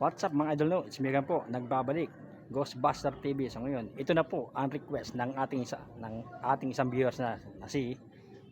What's up mga idol, no? It's Megan po, nagbabalik Ghostbuster TV. So ngayon, ito na po ang request ng ating isang viewers na si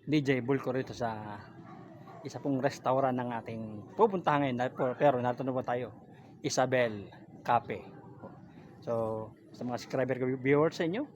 DJ Bulco rito sa isa pong restaurant ng ating pupuntahan ngayon. Pero narito na po tayo, Isabel Cafe. So sa mga subscriber viewers sa inyo,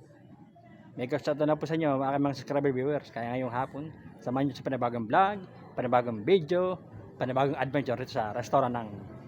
mega shout na po sa inyo mga subscriber viewers. Kaya ngayong hapon, samahan nyo sa panibagong vlog, panibagong video, panibagong adventure rito sa restaurant ng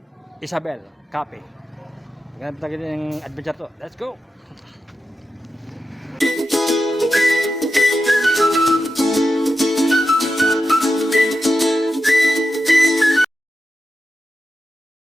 Isabel Cafe. Ganap tayo ng adventure to. Let's go!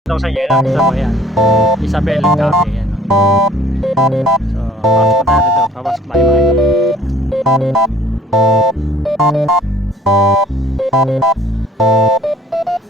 Ito sa inyo, ito po yan. Isabel Cafe. Yan. So, pasok na tayo dito. Papasok tayo mga idol.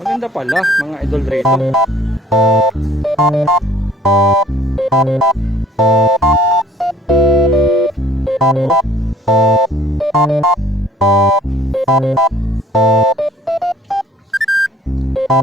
Maganda pala mga idol rito.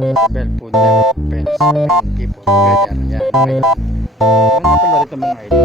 Isabel Food Network Pens and People Together. Yan mga idol. Maganda pala rito mga idol.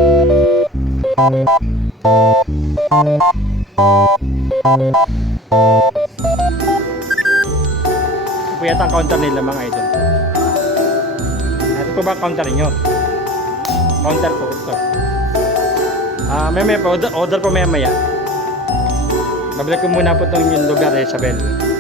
Ito po yata ang counter nila mga idol. Ito po ba ang counter ninyo? Counter po ito. May order po maya. Bablog ko muna po itong yung lugar Isabel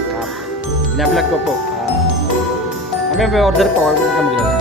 Cafe. Binablog ko po. May order po. Huwag ka maglala.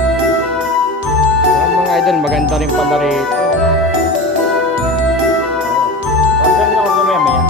Mga idol, maganda rin pala rito. Order na ako maya.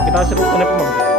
Pakita sa ko na po mag-vlog.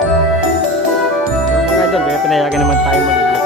So mga idol, pinayagan naman tayo mag-vlog.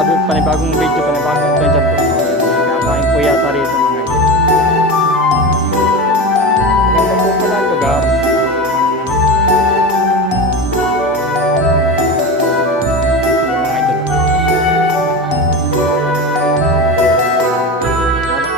Panibagong video, panibagong adventure po. Kakain po yata rito mga idol. Maganda po pala ang lugar. Mga idol.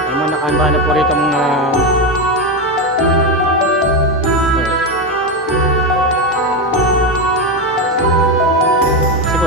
May mga nakahanda na po rito mga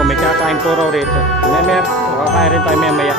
may kakain po raw rito. Kakain rin tayo maya.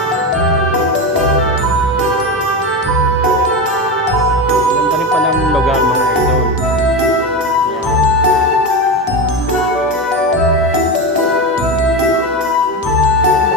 Ganda rin pala ang lugar mga idol. Ayan.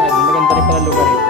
Maganda rin pala ang lugar rito.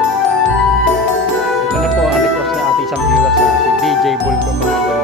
Ito na po ang request na ating isang viewer sa si DJ Bulco mga idol.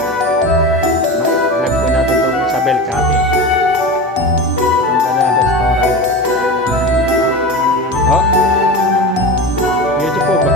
Vlog po natin itong Isabel Cafe. Oh, YouTube po ba?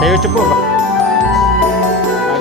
Sa YouTube po ba?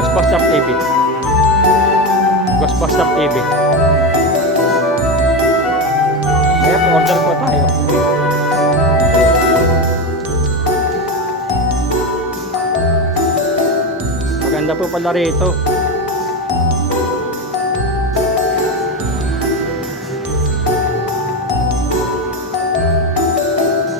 Ghostbuster TV. Ghostbuster TV. Kaya po, order po tayo. Maganda po pala rito.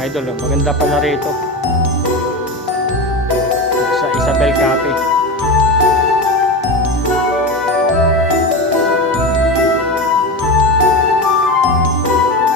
Idol, maganda pala rito sa Isabel Cafe.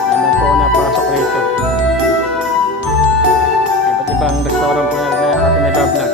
Ayan po napasok rito. Iba't ibang restaurant po na ating nag-vlog.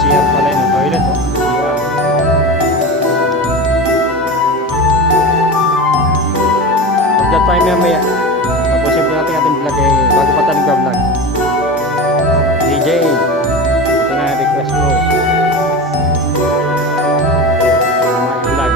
Toilet pala yun, toilet oh. That time maya. Tapusin po natin ating vlog bago pa tayo nag-vlog. DJ, ito na request mo. Vlog,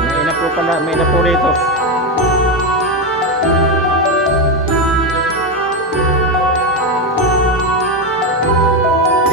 may na po rito.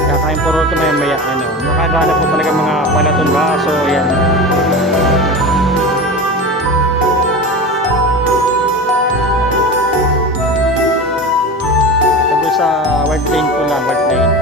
Kakain po rito maya. Nakadala po talaga mga panaton baso. Yan. Sa white lane po lang, white lane.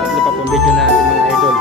Ito pa po video natin mga idol.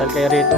Pasyal kayo rito.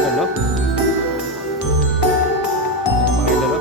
Ayan, no? Ayan, mga idol, no?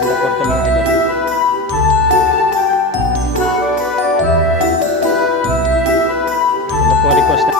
Ganda po ito mga idol. Ganda po request na.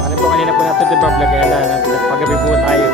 Ano po kanina po natin diba vlog kaya na nagpagabi po tayo.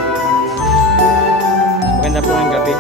Mas maganda po ang gabi.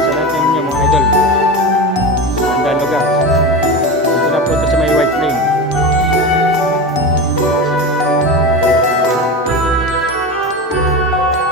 Sa natin niyo mga idol. Ganda lugar. Dito na po ito sa may White Lane.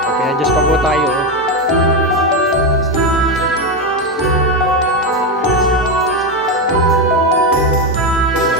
Okay, adjust pa po tayo.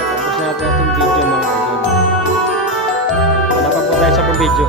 Tapos na natin ating video mga idol. Wala pa po tayo sa pong video.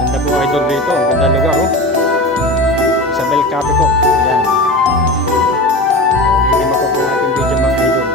Ganda po idol dito. Ganda lugar oh. Isabel Cafe po. Ayan. So, lilima po po ating video mga idol.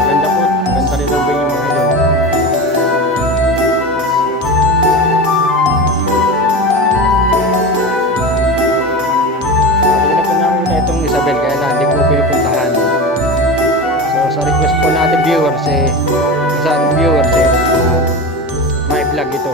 Ganda po. Ganda rin ang venue mga idol. Sabi na po namin na itong Isabel kaya lang hindi po pinupuntahan. So sa request po na ating viewers may vlog ito.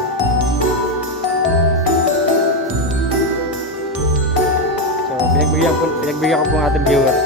So pinagbigyan ko po ang ating viewers.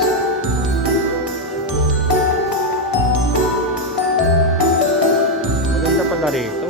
Maganda pala rito.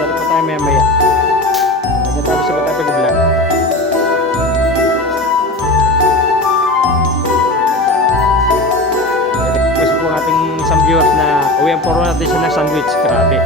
Dali po tayo maya maya. Pagkatapos sa tayo pag-vlog. Kasi po ang ating isang viewers na uwihan po natin siya ng sandwich. Grabe.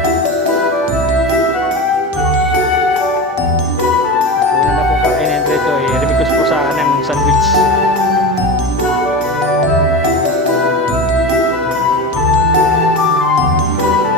Ako na po kainin dito. I-request po sa akin ng sandwich.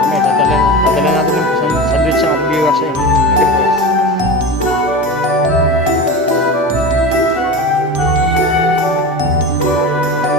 Okay, dadala natin ng sandwich sa ating viewers yung nag-request.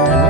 Ano?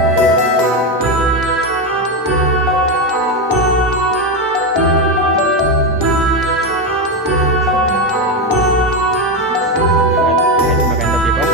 Maganda diba?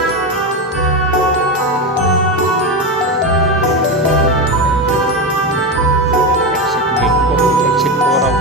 Exit gate po. Exit po raw.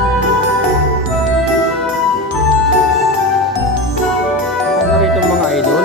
Ano rito mga idol?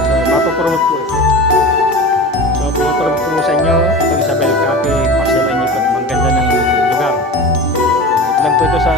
So, mapapromote po ito. So, pinapromote po sa inyo itong Isabel Cafe. Pasyalan niyo po. Ang ganda ng lugar. Ito lang po ito sa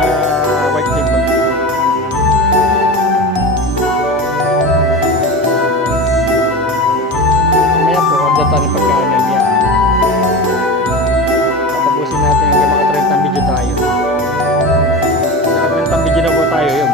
White Lake. Mamaya po, order tayo ng pagkain mamaya. Tatapusin natin hanggang maka 30 video tayo. Maka 30 video na po tayo yun.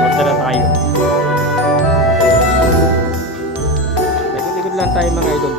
Order na tayo. Ikot-ikot lang tayo mga idol.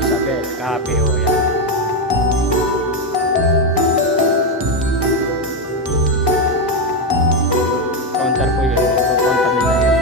Isabel Cafe o yan. Counter po yun. Counter nila yan.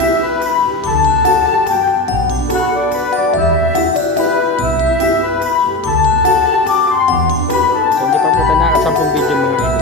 So hindi pa po tayo nakasampung video mga idol.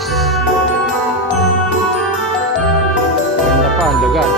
guys. Maganda pa ang lugar.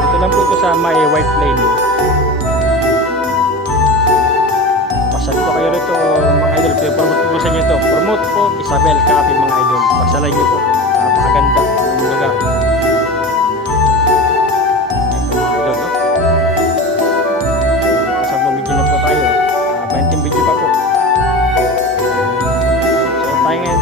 Ito lang po ito sa may White Plain. Pasal po kayo rito mga idol. Promote po sa inyo ito. Promote po Isabel Cafe mga idol. Pasalay niyo po. Napakaganda ng lugar.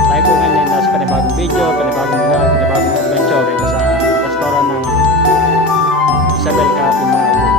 Tayo po ngayon nasa panibagong video, panibagong vlog, panibagong adventure dito sa restaurant ng Isabel Cafe mga idol.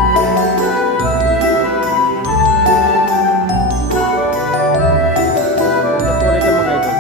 Ganda po rito mga idol.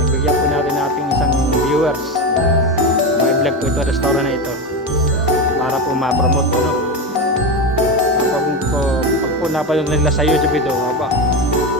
Nagbigyan po natin ating isang viewers na may vlog po ito restaurant na ito para po ma-promote po, no? Pag po napanood nila sa YouTube ito,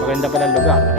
maganda pala ang lugar,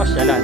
pasyalan.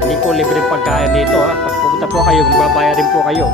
Hindi po libre pagkain dito, ha. Pag pupunta po kayo, magbabayarin po kayo.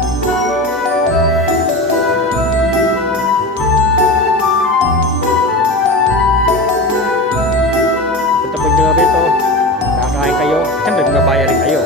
Punta po nyo rito, kakain kayo, siyempre magbabayarin kayo.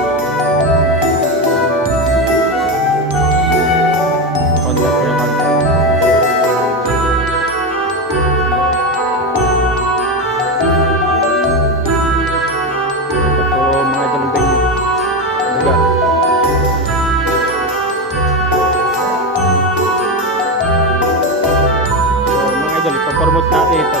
Ipapromote natin ito.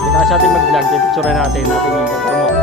Kaya sa ating mag-vlog, i-picture natin yung ipapromote.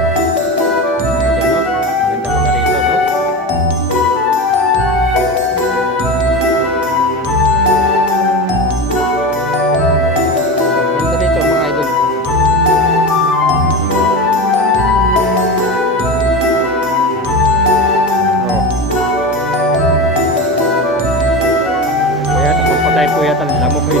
Po yata lamok rin.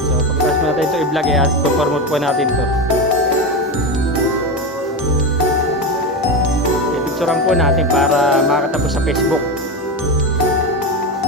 So pagkatapos natin ito i-vlog, i-promote po natin ito. I-picturean po natin para makatapos sa Facebook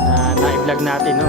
na i-vlog natin, no?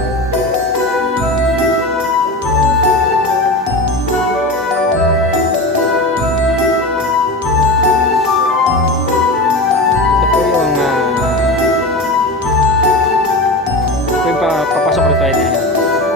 Papasok rito yan.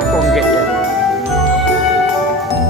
Ang po ang gate yan.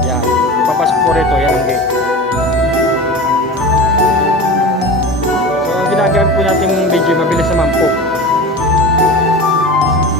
Yan. Papasok po rito. Yan ang gate. So, ginagawa po natin yung video. Mabilis naman po.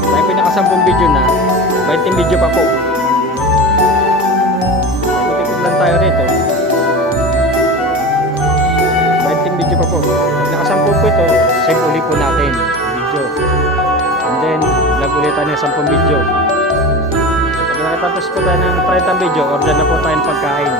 Tayo po nakasampung video na. 20 video pa po. Ikot-ikot lang tayo rito. 20 video pa po. Nakasampung po ito. Save ulit po natin video. And then, ulitan ng 10 video. Pag nakatapos po tayo ng 30 video, order na po tayo ng pagkain.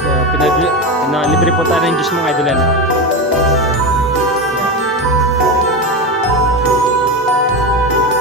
So, pinalibre po tayo ng juice mga idolan.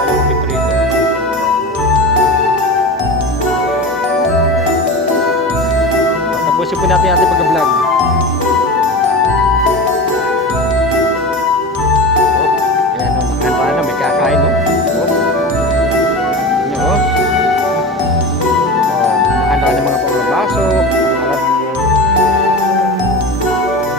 Walang libre ito. Tapusin po natin ating pag-vlog. Kakain, no? Nakahanda ng mga pagbabaso.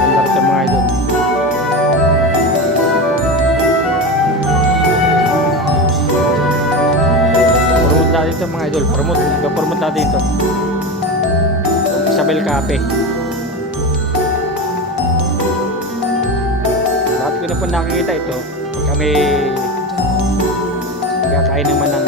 Ganda rin mga idol. Promote natin ito mga idol. Promote natin ito. Isabel Cafe. Bakit ko na po nakikita ito pag kami kakain naman ng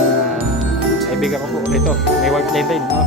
kaibigan ko po rito. May wife line rin, no?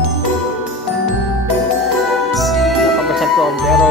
Napapasal ko, pero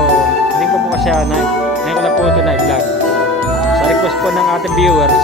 hindi ko po kasi ngayon ko na po ito na i-vlog. Sa request po ng ating viewers,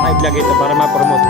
na-vlog ito para ma-promote.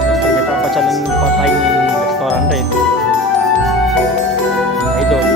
Siyempre, may papasalan pa tayong restaurant rin. Idol.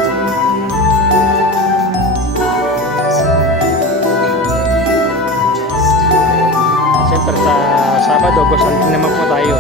Siyempre, sa Sabado, gusto naman po tayo.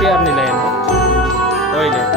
CR nila yan, no? Toilet.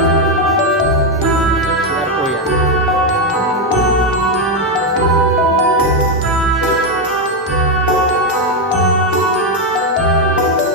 CR po yan.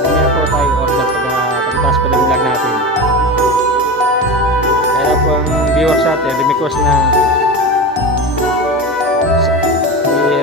Mamaya po tayo order pagkatapos po ng vlog natin. Kaya po ang viewers natin, request na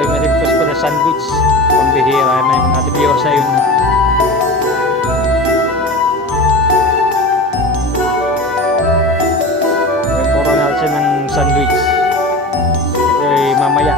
may request po na sandwich. Pambihira, may mga ating viewers na yun. Ng sandwich mamaya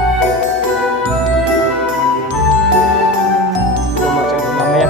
mamaya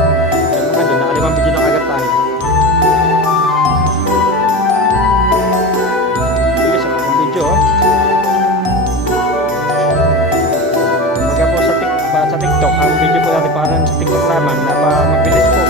doon nakalimang video na agad tayo. Bilis ang aking video, kumbaga po sa TikTok ang video po natin parang sa TikTok naman mabilis po.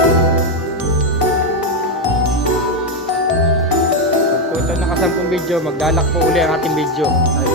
Nakasampung video, maglalak po uli ang ating video.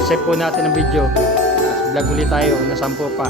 Save po natin ang video. Tapos vlog uli tayo na 10 pa.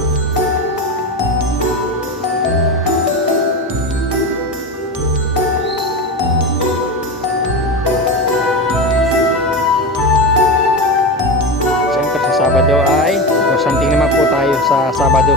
Siyempre sa Sabado ay santing naman po tayo sa Sabado.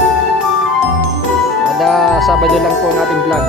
Kada Sabado lang po ang ating vlog.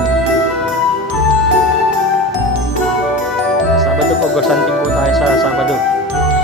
Gosanting po tayo sa Sabado.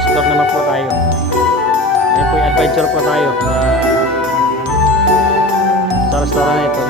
Store naman po tayo. Ngayon po yung adventure po tayo sa restaurant na ito.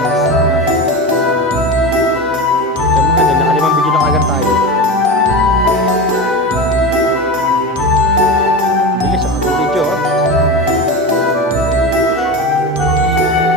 So mga doon, nakalimang video na agad tayo. Bilis ang ating video.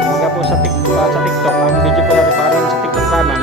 Kumbaga po sa TikTok, ang video po natin parang sa TikTok naman,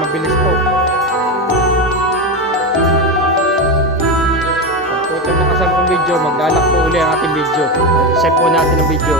mabilis po. Nakasangkong video, maglalak po uli ang ating video. Save po natin ang video.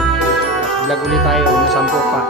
Vlog ulit tayo na 10 pa.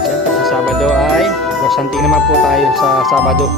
Siyempre sa Sabado ay santing naman po tayo sa Sabado.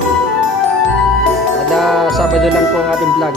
Kada Sabado lang po ang ating vlog.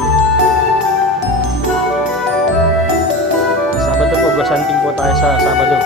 Sabado po, gosanting po tayo sa Sabado.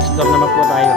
Store naman po tayo.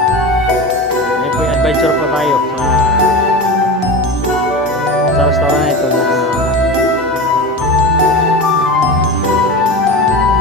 Ngayon po yung adventure po tayo sa restaurant na ito na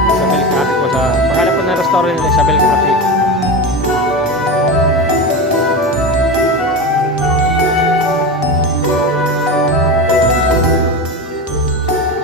Isabel Cafe po. Pangalan po ng restaurant nila, Isabel Cafe.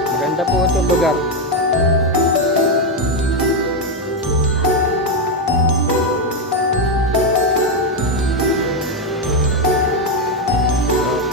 Maganda po itong lugar.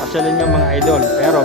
Pasyalan nyo mga idol, pero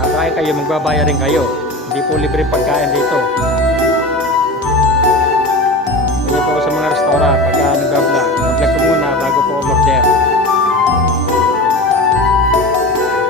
kakain kayo, magbabayar rin kayo. Hindi po libre pagkain dito. Ganyan po sa mga restaurant, pagka nag-vlog ko muna bago po umorder.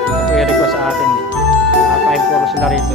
Ito po yung request sa atin. Kakain po sila rito.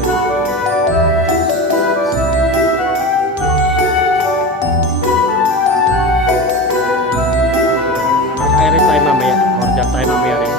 Kakain rin tayo mamaya. Order tayo mamaya rin.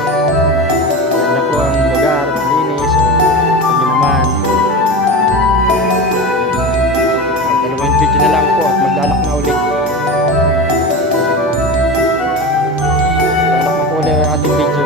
Ano po ang lugar, malinis, o hindi naman. Dalawang video na lang po at maglalak na ulit. Maglalak na po ulit ang ating video.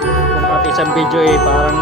Kung ating isang video parang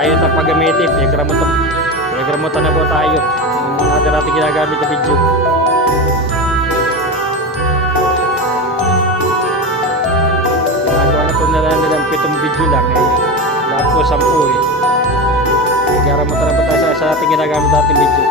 ayaw na pagamitin, pinagramutan na po tayo yung ating ginagamit na video. kung nila nilang 7 video lang eh. Lahat po 10 eh. Nagkaramutan na po tayo sa ating ginagamit natin video.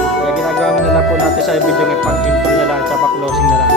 Kaya ginagawa mo na lang po natin sa video ng pang intro na lang at pa closing na lang.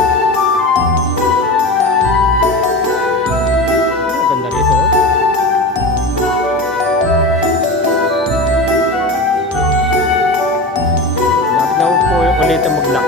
Ganda rito. Lapit na po ulit ang mag-lock.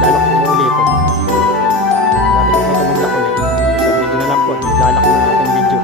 Lalak mo ulit ito. Lapit na po ito mag-lock ulit. Sa video na lang po, lalak na natin video.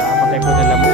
Nakapatay po na lang mo.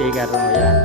Speaker mo yan,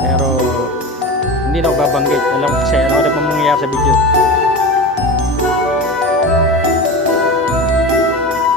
pero hindi na ako babanggit, alam ko kasi ano na pa mangyayari sa video.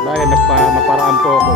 Bagay maparaan po ako,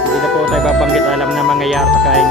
hindi na po tayo babanggit, alam na mangyayari pagkain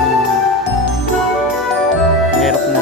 mahirap na.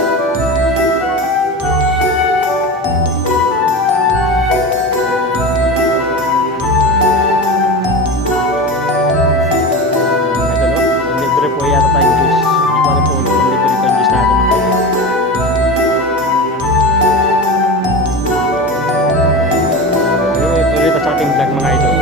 Sa ating vlog mga idol,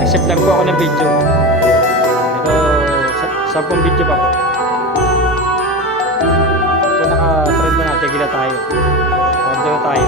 except lang po ako ng video, pero 10 video pa po. Kung naka-trend na, tigil na tayo, order na tayo.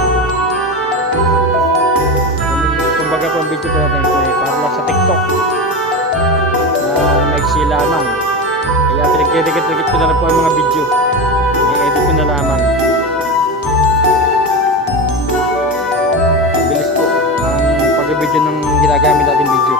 Kumbaga po ang video po natin para lang sa TikTok na magsila lamang, kaya pinagdidikit-dikit ko na rin po ang mga video, i-edit ko na lamang. Video ng ginagamit natin video.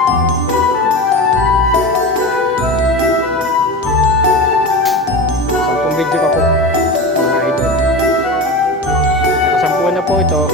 10 video pa po mga idol. Nakasampuan na po ito.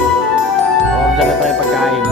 Order na tayo pagkain.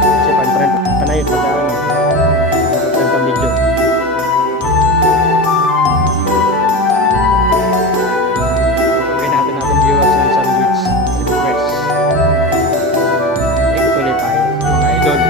Kasi panay pagkain. Nakapagyan pa video. Gawin natin viewers ng sandwich request. Doon.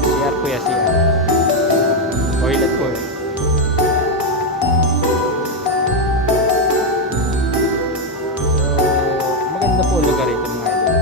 CR po ya, CR. Toilet po eh. So, maganda po lugar ito mga idol.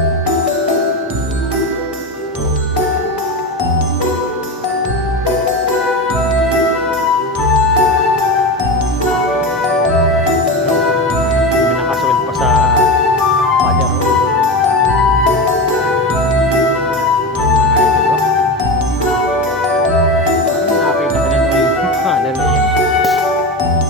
May nakasuot pa sa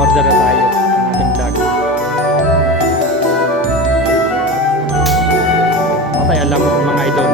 order na tayo ng ating vlog. Okay, alam mo mga idol.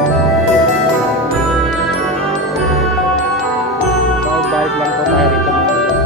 Balik lang po tayo rito mga idol.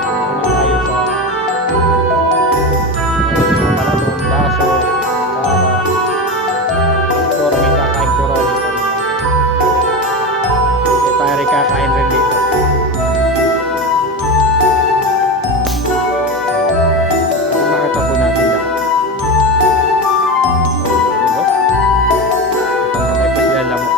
Ano tayo sa Maladon, Baso, Sara, Store, may kakain po rin dito. May tayo rin kakain rin dito.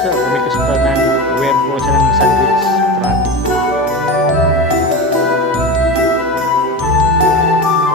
Kumikas pa ng wear po siya ng sandwich traffic.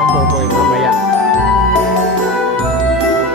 Ito po ay mamaya.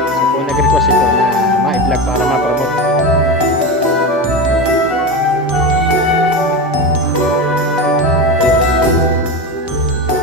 So po nag-request ito na ma-vlog para ma-promote.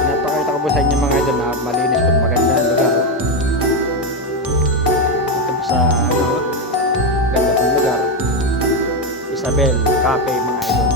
Napakita ko po sa inyo mga idol na malinis po, maganda ang lugar. Ito po sa ganda pong lugar. Isabel Cafe mga idol.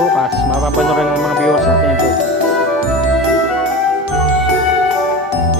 bukas mapapanood ng mga viewers natin ito.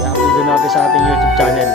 I-upload din natin sa ating YouTube channel.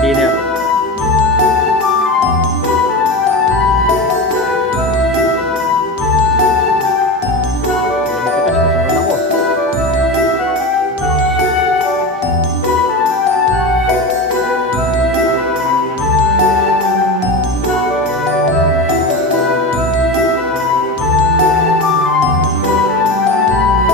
Dinner.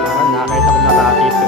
Parang nakakita ko na dati ito.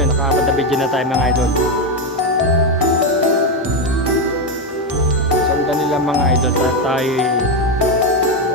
Nakapag-video na tayo mga idol. Sundan nila mga idol at tayo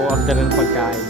o-order ng pagkain.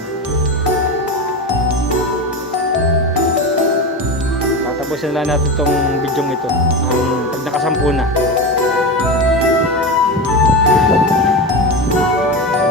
Tatapusin lang natin itong video ito pag nakasampu na.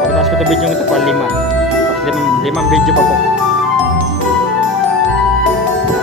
Pagkatapos ko itong video ito pa 5. Tapos 5 video pa po.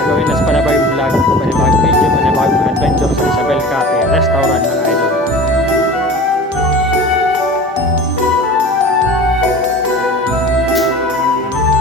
Gawin na sa panibagong vlog, panibagong video, panibagong adventure sa Isabel Cafe Restaurant mga idol.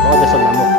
Bawal sa lamok.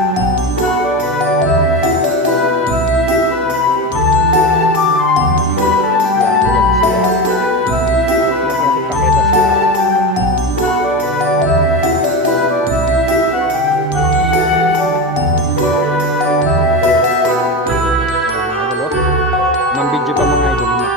Video pa mga idol mo.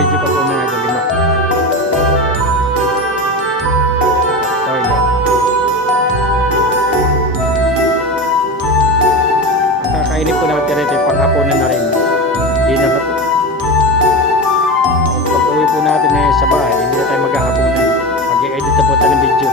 Video pa po mga idol 5. Toilet. Kakainin po natin rito panghapunan na rin. Dinner na po. Pag uwi po natin sa bahay, hindi na tayo maghahapunan. Mag-edit na po tayo ng video.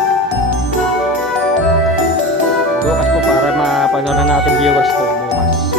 Bukas po para mapanood na natin viewers to bukas.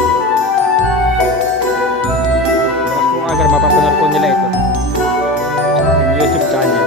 Bukas po agad mapapanood po nila ito sa ating YouTube channel.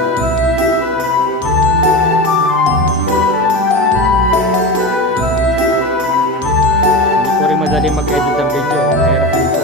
Hindi po rin madali mag-edit ng video. Mahirap din po.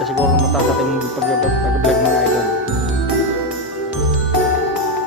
Siguro mataas ating pag-vlog mga idol.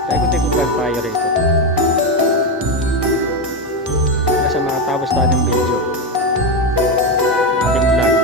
Kaya ikot-ikot lang tayo rito kasi makatapos tayo ng video ating vlog.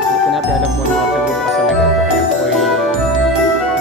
Hindi po natin alam kung ano sa bukas talaga ito, kaya po ay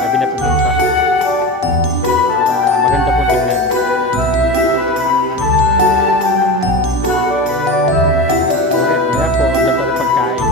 gabi na pumunta. Maganda po tingnan. Kaya po, order pa rin pagkain.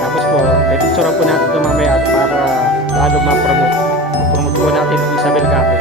Tapos po, pipicturean po natin ito mamaya para lalo ma-promote. Ma-promote po natin yung Isabel Cafe.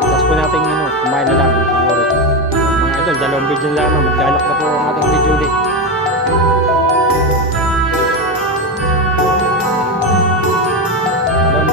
Tapos po natin kumain na lang siguro. Mga idol, 2 video na lang. Maglalak na po ang ating video ulit.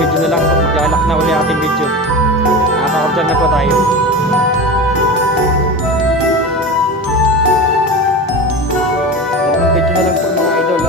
Video na lang po, maglalak na uli ating video. Nakaka-order na po tayo. Dalawang video na lang po mga idol.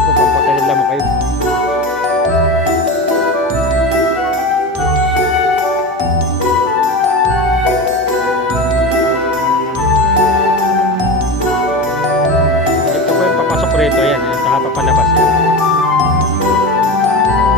Ito, pampatay na lang mo kayo.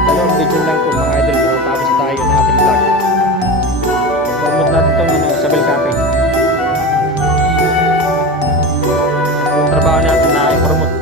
Dalawang video lang po mga idol. Tapos tayo ng ating vlog. Promote natin itong Isabel Cafe. Yung trabaho natin na i-promote.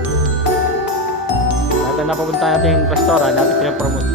Lahat na napupunta natin yung restaurant natin pinapromote.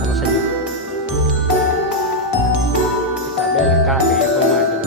Para sa inyo. Isabel Cafe. Yan po mga idol.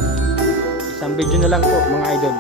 Isang video na lang po mga idol.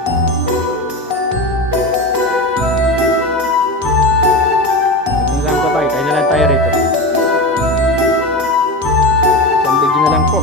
Tayo na lang tayo rito. Isang video na lang po.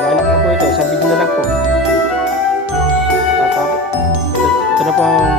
Lalak na po ito. Isang video na lang po. Ito na pong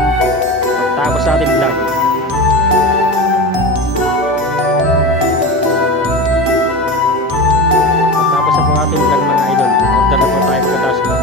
tapos sa ating vlog. Tapos na po ating vlog mga idol. Order na po tayo pagkatapos po.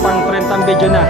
Pang 30 video na.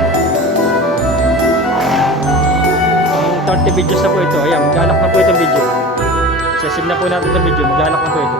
Ang 30 videos na po ito. Ayan, maglalak na po itong video. Sesave na po natin itong video. Maglalak na po ito.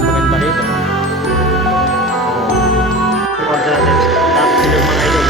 Yung maganda rito. Order natin. Tapos sila mga idol.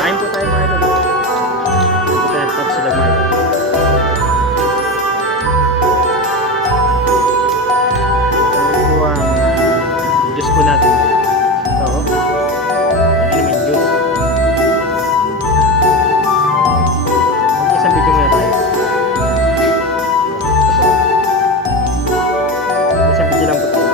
Kain po tayo mga idol. Tapos sila mga idol. Ito po ang videos po natin.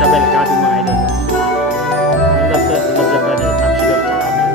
Isabel Cafe mga idol.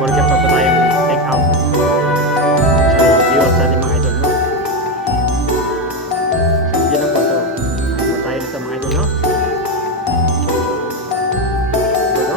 Burger pa po tayong take out sa viewers natin mga idol, no? So yun lang po ito. Po tayo dito mga idol, no? Ito,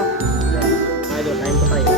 mga idol, kain po tayo.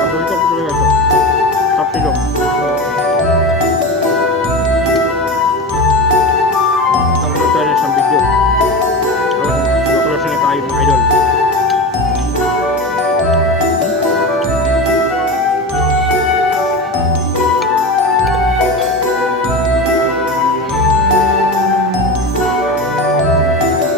Paborito ko talaga ito. Kapilong. Isang video. Closing na tayo mga idol.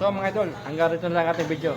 So mga idol, hanggang rito na lang ating video.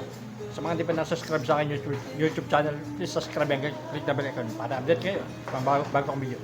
Sa mga hindi pa na-subscribe sa akin YouTube channel, please subscribe and click the bell icon para update kayo pang bago kong video.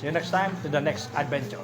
See you next time to the next adventure.